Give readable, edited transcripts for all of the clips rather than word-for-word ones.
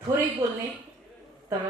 थोरै बोल्ने तर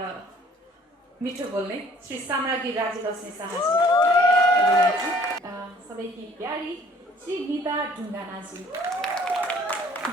मिठो बोल्ने श्री साम्राज्ञी राज्यलक्ष्मी शाहजी सबैकी प्यारी श्री गीता ढुङ्गानाजी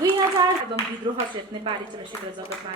2000 एवं विद्रोह श्वेत नेपाली चलचित्र जगतमा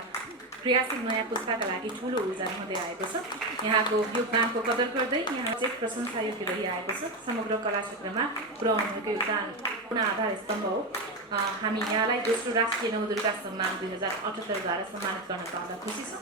क्रियाशील नयाँ पुस्ताका लागि ठुलो ऊर्जा रहँदै आएको छ। यहाँको योगदानको कदर गर्दै यहाँ चाहिँ प्रशंसा योग्य रहिआएको छ। समग्र कला क्षेत्रमा पुर्याउनु भएको योगदान पूर्ण आधार स्तम्भ हो। हामी यहाँलाई दोस्रो राष्ट्रिय नवदुर्गा सम्मान 2078 द्वारा सम्मानित गर्न पाउँदा खुसी छौँ।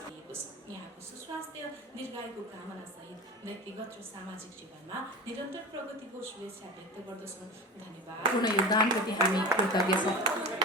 यहाँको सुस्वास्थ्य दीर्घायुको कामना सहित व्यक्तिगत र सामाजिक जीवनमा निरन्तर प्रगतिको शुभेच्छा व्यक्त गर्दछौँ। धन्यवाद। पूर्ण योगदानप्रति हामी कृतज्ञ छौँ।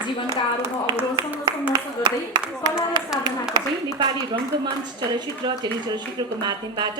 जीवनका आरोह अवरोहसँग सङ्घर्ष गर्दै कला र साधनाको चाहिँ नेपाली रङ्गमञ्च चलचित्र टेलिचलचित्रको माध्यमबाट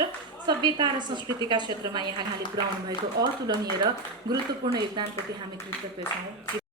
सभ्यता र संस्कृतिका क्षेत्रमा यहाँले पुर्याउनु भएको अतुलनीय र गुरुत्वपूर्ण योगदानप्रति हामी कृतज्ञ छौँ।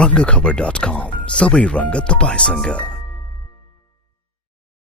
रङ्गखबर.com सबै रङ्ग तपाईसँग।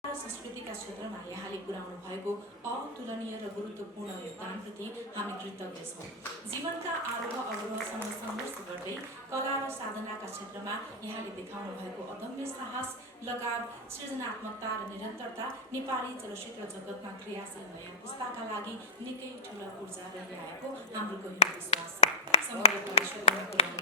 संस्कृतिका क्षेत्रमा यहाँले पुर्याउनु भएको अतुलनीय र गुरुत्वपूर्ण योगदानप्रति हामी कृतज्ञ छौँ। जीवनका आरोह अवरोहसँग सङ्घर्ष गर्दै कला र साधनाका क्षेत्रमा यहाँले देखाउनु भएको अदम्य साहस, लगाव, सृजनात्मकता र निरन्तरता नेपाली चलचित्र जगतमा क्रियाशील नयाँ पुस्ताका लागि निकै ठुलो ऊर्जा रहिआएको हाम्रो गहिरो विश्वास छ। समग्र क्षेत्रमा पुर्याउनु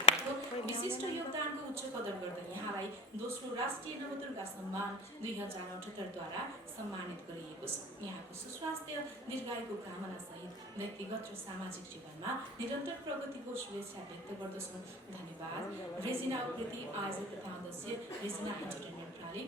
भएको विशिष्ट योगदानको उच्च कदर गर्दै यहाँलाई दोस्रो राष्ट्रिय नवदुर्गा सम्मान 2078 द्वारा सम्मानित गरिएको छ। यहाँको सुस्वास्थ्य दीर्घायुको कामना सहित व्यक्तिगत र सामाजिक जीवनमा निरन्तर प्रगतिको शुभेच्छा व्यक्त गर्दछौँ। धन्यवाद। रेजिना उप्रेती आयोजक तथा अध्यक्ष रेजिना एन्टरटेनमेन्ट प्रणाली,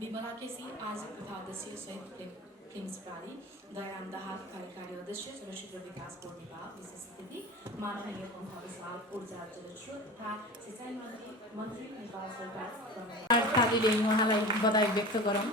विमला केसी आयोजक तथा अध्यक्ष सहित फिल्म्स प्रणाली, दयाराम दाहाल कार्यकारी अध्यक्ष चलचित्र विकास बोर्ड नेपाल विशेष अतिथि, माननीय भूमिसाल ऊर्जा जलस्रोत तथा सिँचाइ मन्त्री नेपाल सरकार तालीले उहाँलाई बधाई व्यक्त गरौँ।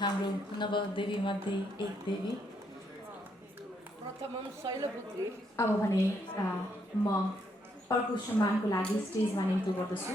हाम्रो नवदेवी मध्ये एक देवी अब भने म अर्को सम्मानको लागि स्टेजमा निम्तो गर्दछु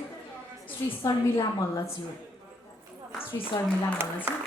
श्री शर्मिला मल्लज्यू। श्री शर्मिला मल्लज्यू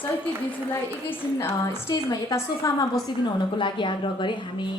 चैती दिजुलाई एकैछिन स्टेजमा यता सोफामा बसिदिनु हुनको लागि आग्रह गरे। हामी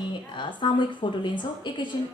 सामूहिक फोटो लिन्छौँ एकैछिन।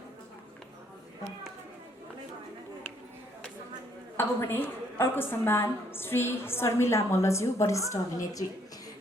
अब भने अर्को सम्मान श्री शर्मिला मल्लज्यू, वरिष्ठ अभिनेत्री,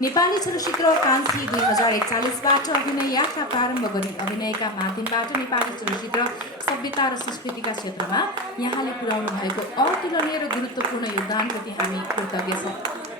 नेपाली चलचित्र कान्छी 2041बाट अभिनय यात्रा प्रारम्भ गरी अभिनयका माध्यमबाट नेपाली चलचित्र सभ्यता र संस्कृतिका क्षेत्रमा यहाँले पुर्याउनु भएको अतुलनीय र गुरुत्वपूर्ण योगदानप्रति हामी कृतज्ञ छौँ।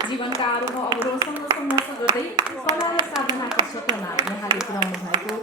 जीवनका आरोह अवरोहसँग सङ्घर्ष गर्दै कला र साधनाका क्षेत्रमा यहाँले पुर्याउनु भएको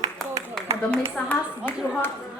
अदम्य साहस, विद्रोह,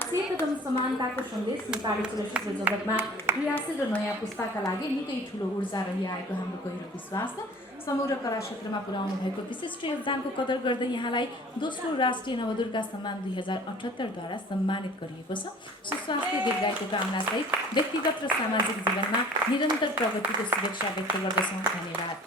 सेक एवं समानताको सन्देश नेपाली चलचित्र जगतमा क्रियाशील र नयाँ पुस्ताका लागि निकै ठुलो ऊर्जा रहिआएको हाम्रो गहिरो विश्वास छ। समग्र कला क्षेत्रमा पुर्याउनु भएको विशिष्ट योगदानको कदर गर्दै यहाँलाई दोस्रो राष्ट्रिय नवदुर्गा सम्मान 2078 द्वारा सम्मानित गरिएको छ। सुस्वास्थ्य दीर्घायुको कामना सहित व्यक्तिगत र सामाजिक जीवनमा निरन्तर प्रगतिको शुभेच्छा व्यक्त गर्दछौँ। धन्यवाद।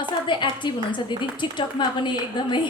असाध्यै एक्टिभ हुनुहुन्छ दिदी, टिकटकमा पनि एकदमै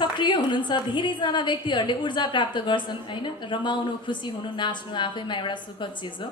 सक्रिय हुनुहुन्छ। धेरैजना व्यक्तिहरूले ऊर्जा प्राप्त गर्छन् होइन। रमाउनु, खुसी हुनु, नाच्नु आफैमा एउटा सुखद चिज हो।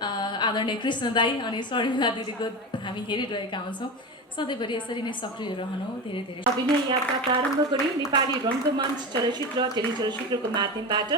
आदरणीय कृष्ण दाई अनि शर्मिला दिदीको हामी हेरिरहेका हुन्छौँ। सधैँभरि यसरी नै सक्रिय रहनु। धेरै धेरै अभिनय यात्रा प्रारम्भ गरी नेपाली रङ्गमञ्च चलचित्र टेलिचलचित्रको माध्यमबाट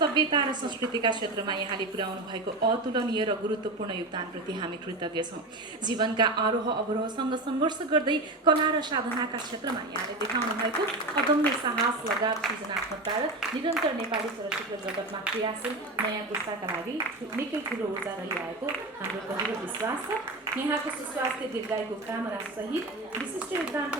सभ्यता र संस्कृतिका क्षेत्रमा यहाँले पुर्याउनु भएको अतुलनीय र गुरुत्वपूर्ण योगदानप्रति हामी कृतज्ञ छौँ। जीवनका आरोह अवरोहसँग सङ्घर्ष गर्दै कला र साधनाका क्षेत्रमा यहाँले देखाउनु भएको अदम्य साहस, लगाव, सृजनात्मकता र निरन्तर नेपाली चलचित्र जगतमा क्रियाशील नयाँ पुस्ताका लागि निकै ठुलो ऊर्जा रहिआएको हाम्रो गहिरो विश्वास छ। यहाँको सुस्वास्थ्य दीर्घायुको कामना सहित विशिष्ट योगदानको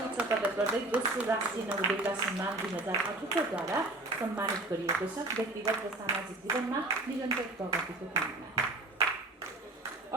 उच्च कदर गर्दै दोस्रो राष्ट्रिय नवदुर्गा सम्मान 2078 द्वारा सम्मानित गरिएको छ। व्यक्तिगत र सामाजिक जीवनमा निरन्तर प्रगतिको कामना।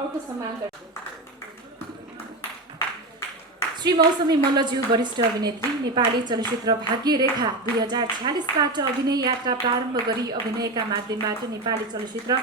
अर्को सम्मान श्री मौसमी मल्लज्यू, वरिष्ठ अभिनेत्री, नेपाली चलचित्र भाग्यरेखा 2046बाट अभिनय यात्रा प्रारम्भ गरी अभिनयका माध्यमबाट नेपाली चलचित्र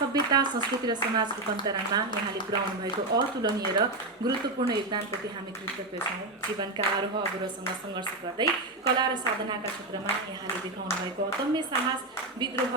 सभ्यता, संस्कृति र समाज रूपान्तरणमा यहाँले पुर्याउनु भएको अतुलनीय र गुरुत्वपूर्ण योगदानप्रति हामी कृतज्ञ छौँ। जीवनका आरोह अवरोहसँग सङ्घर्ष गर्दै कला र साधनाका क्षेत्रमा यहाँले देखाउनु भएको अदम्य साहस, विद्रोह,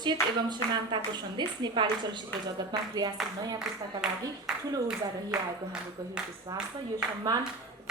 चेत एवं समानताको सन्देश नेपाली चलचित्र जगतमा क्रियाशील नयाँ पुस्ताका लागि ठुलो ऊर्जा रहिआएको हाम्रो गहिरो विश्वास छ। यो सम्मान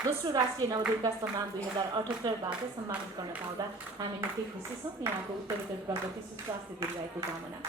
दोस्रो राष्ट्रिय नवदुर्गा सम्मान 2078बाट सम्मानित गर्न पाउँदा हामी निकै खुसी छौँ। यहाँको उत्तरोत्तर प्रगति सुस्वास्थ्य दीर्घायुको कामना।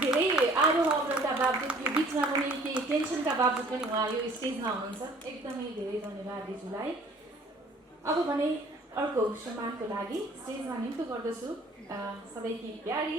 धेरै आरोह अवरोधका बावजुद यो बिचमा पनि केही टेन्सनका बावजुद पनि उहाँ यो स्टेजमा हुनुहुन्छ। एकदमै धेरै धन्यवाद दिजुलाई। अब भने अर्को सम्मानको लागि स्टेजमा निम्तो गर्दछु सबैकी प्यारी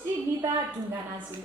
श्री निता ढुङ्गानाजी।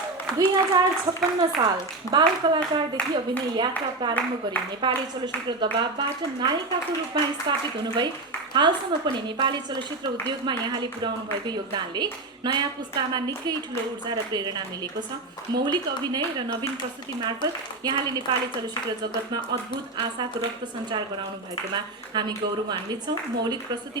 2056 साल बाल कलाकारदेखि अभिनय यात्रा प्रारम्भ गरी नेपाली चलचित्र दबावबाट नायिकाको रूपमा स्थापित हुनुभई हालसम्म पनि नेपाली चलचित्र उद्योगमा यहाँले पुर्याउनु भएको योगदानले नयाँ पुस्तामा निकै ठुलो ऊर्जा र प्रेरणा मिलेको छ। मौलिक अभिनय र नवीन प्रस्तुति मार्फत यहाँले नेपाली चलचित्र जगतमा अद्भुत आशाको रक्त सञ्चार गराउनु भएकोमा हामी गौरवान्वित छौँ। मौलिक प्रस्तुति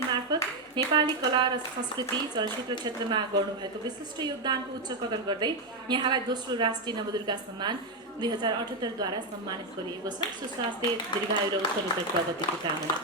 मार्फत नेपाली कला र संस्कृति चलचित्र क्षेत्रमा गर्नुभएको विशिष्ट योगदानको उच्च कदर गर्दै यहाँलाई दोस्रो राष्ट्रिय नवदुर्गा सम्मान 2078द्वारा सम्मानित गरिएको छ। सुस्वास्थ्य दीर्घायु र उत्तरोत्तर प्रगतिको कामना।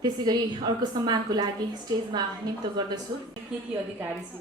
त्यसै गरी अर्को सम्मानको लागि स्टेजमा निम्तो गर्दछु केटी अधिकारीजी।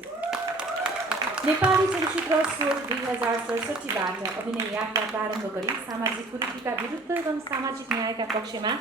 नेपाली चलचित्र स्वर 2067बाट अभिनय यात्रा प्रारम्भ गरी सामाजिक कुरीतिका विरुद्ध एवं सामाजिक न्यायका पक्षमा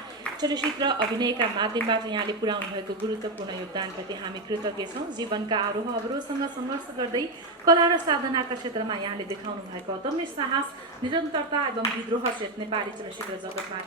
चलचित्र अभिनयका माध्यमबाट यहाँले पुर्याउनु भएको गुरुत्वपूर्ण योगदानप्रति हामी कृतज्ञ छौँ। जीवनका आरोह अवरोधसँग सङ्घर्ष गर्दै कला र साधनाका क्षेत्रमा यहाँले देखाउनु भएको अदम्य साहस, निरन्तरता एवं विद्रोह नेपाली चलचित्र जगतमा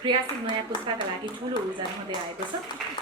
क्रियाशील नयाँ पुस्ताका लागि ठुलो ऊर्जा रहँदै आएको छ।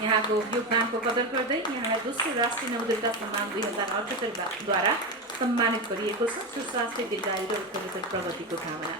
यहाँको योगदानको कदर गर्दै यहाँलाई दोस्रो राष्ट्रिय नवदुर्गा सम्मान 2078द्वारा सम्मानित गरिएको छ। सुस्वास्थ्य दीर्घायु र उत्तरोत्तर प्रगतिको कामना।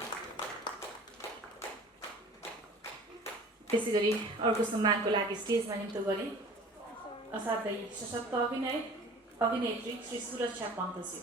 त्यसै गरी अर्को सम्मानको लागि स्टेजमा निम्तो गरे असाध्यै सशक्त अभिनेत्री श्री सुरक्षा पन्तजी।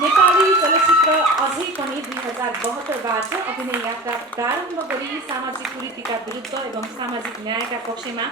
नेपाली चलचित्र अझै पनि 2072बाट अभिनय यात्रा प्रारम्भ गरी सामाजिक कुरीतिका विरुद्ध एवं सामाजिक न्यायका पक्षमा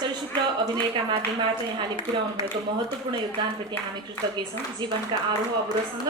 चलचित्र अभिनयका माध्यमबाट यहाँले पुर्याउनु भएको महत्त्वपूर्ण योगदानप्रति हामी कृतज्ञ छौँ। जीवनका आरोह अवरोधसँग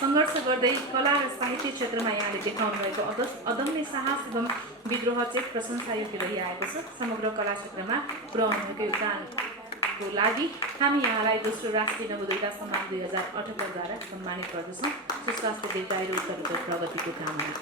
सङ्घर्ष गर्दै कला र साहित्य क्षेत्रमा यहाँले देखाउनु भएको अदम्य साहस एवं विद्रोह चाहिँ प्रशंसायोग्य रहिआएको छ। समग्र कला क्षेत्रमा पुर्याउनु भएको योगदानको लागि हामी यहाँलाई दोस्रो राष्ट्रिय नवदुर्गा सम्मान 2078द्वारा सम्मानित गर्दछौँ। सुस्वास्थ्य दीर्घायु र उत्तरोत्तर प्रगतिको कामना।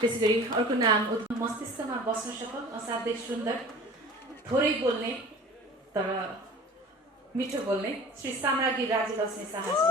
त्यसै गरी अर्को नाम मस्तिष्कमा बस्न सकल असाध्यै सुन्दर थोरै बोल्ने तर मिठो बोल्ने श्री साम्राज्ञी राज्यलक्ष्मी शाहजी।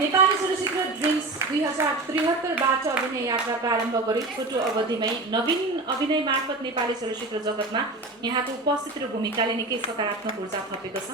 नेपाली चलचित्र ड्रिम्स 2073बाट अभिनय यात्रा प्रारम्भ गरी छोटो अवधिमै नवीन अभिनय मार्फत नेपाली चलचित्र जगतमा यहाँको उपस्थिति र भूमिकाले निकै सकारात्मक ऊर्जा थपेको छ।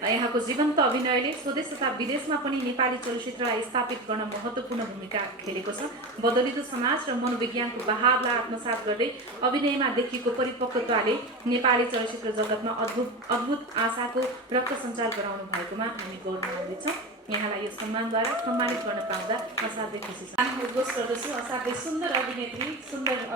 यहाँको जीवन्त अभिनयले स्वदेश तथा विदेशमा पनि नेपाली चलचित्रलाई स्थापित गर्न महत्त्वपूर्ण भूमिका खेलेको छ। बदलिदो समाज र मनोविज्ञानको बहावलाई आत्मसात गर्दै अभिनयमा देखिएको परिपक्वताले नेपाली चलचित्र जगतमा अद्भुत आशाको रक्त सञ्चार गराउनु भएकोमा हामी गौरवान्वित छौँ। यहाँलाई यो सम्मानद्वारा सम्मानित गर्न पाउँदा असाध्यै खुसी छ। हामी उद्घोष गर्दछु असाध्यै सुन्दर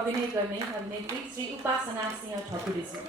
अभिनय गर्ने अभिनेत्री श्री उपासना सिंह ठकुरीजी।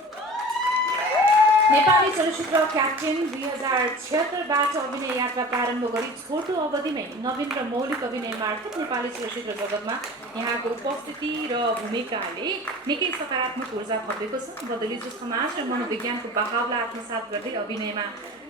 नेपाली चलचित्र क्याप्टेन 2076बाट अभिनय यात्रा प्रारम्भ गरी छोटो अवधिमै नवीन र मौलिक अभिनय मार्फत नेपाली चलचित्र जगतमा यहाँको उपस्थिति र भूमिकाले निकै सकारात्मक ऊर्जा थपेको छ। बदलिदो समाज र मनोविज्ञानको बहावलाई आत्मसात गर्दै अभिनयमा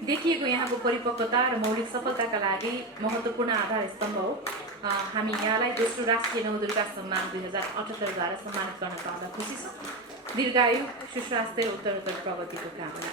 देखिएको यहाँको परिपक्वता र मौलिक सफलताका लागि महत्त्वपूर्ण आधार स्तम्भ हो। हामी यहाँलाई दोस्रो राष्ट्रिय नवदुर्गा सम्मान 2078द्वारा सम्मानित गर्न पाउँदा खुसी छौँ। दीर्घायु, सुस्वास्थ्य, उत्तरोत्तर प्रगतिको कामना।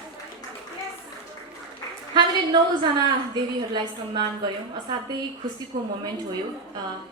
हामीले 9जना देवीहरूलाई सम्मान गऱ्यौँ। असाध्यै खुसीको मोमेन्ट हो यो।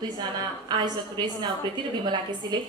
2जना आयोजक रेजिना उप्रेती र विमला केसीले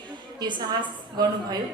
यो साहस गर्नुभयो,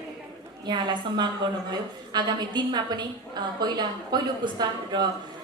यहाँलाई सम्मान गर्नुभयो। आगामी दिनमा पनि पहिलो पुस्ता र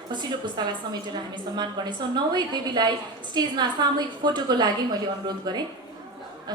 पछिल्लो पुस्तालाई समेटेर हामी सम्मान गर्नेछौँ। 9 देवीलाई स्टेजमा सामूहिक फोटोको लागि मैले अनुरोध गरेँ।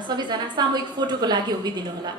सबैजना सामूहिक फोटोको लागि उभिदिनु होला।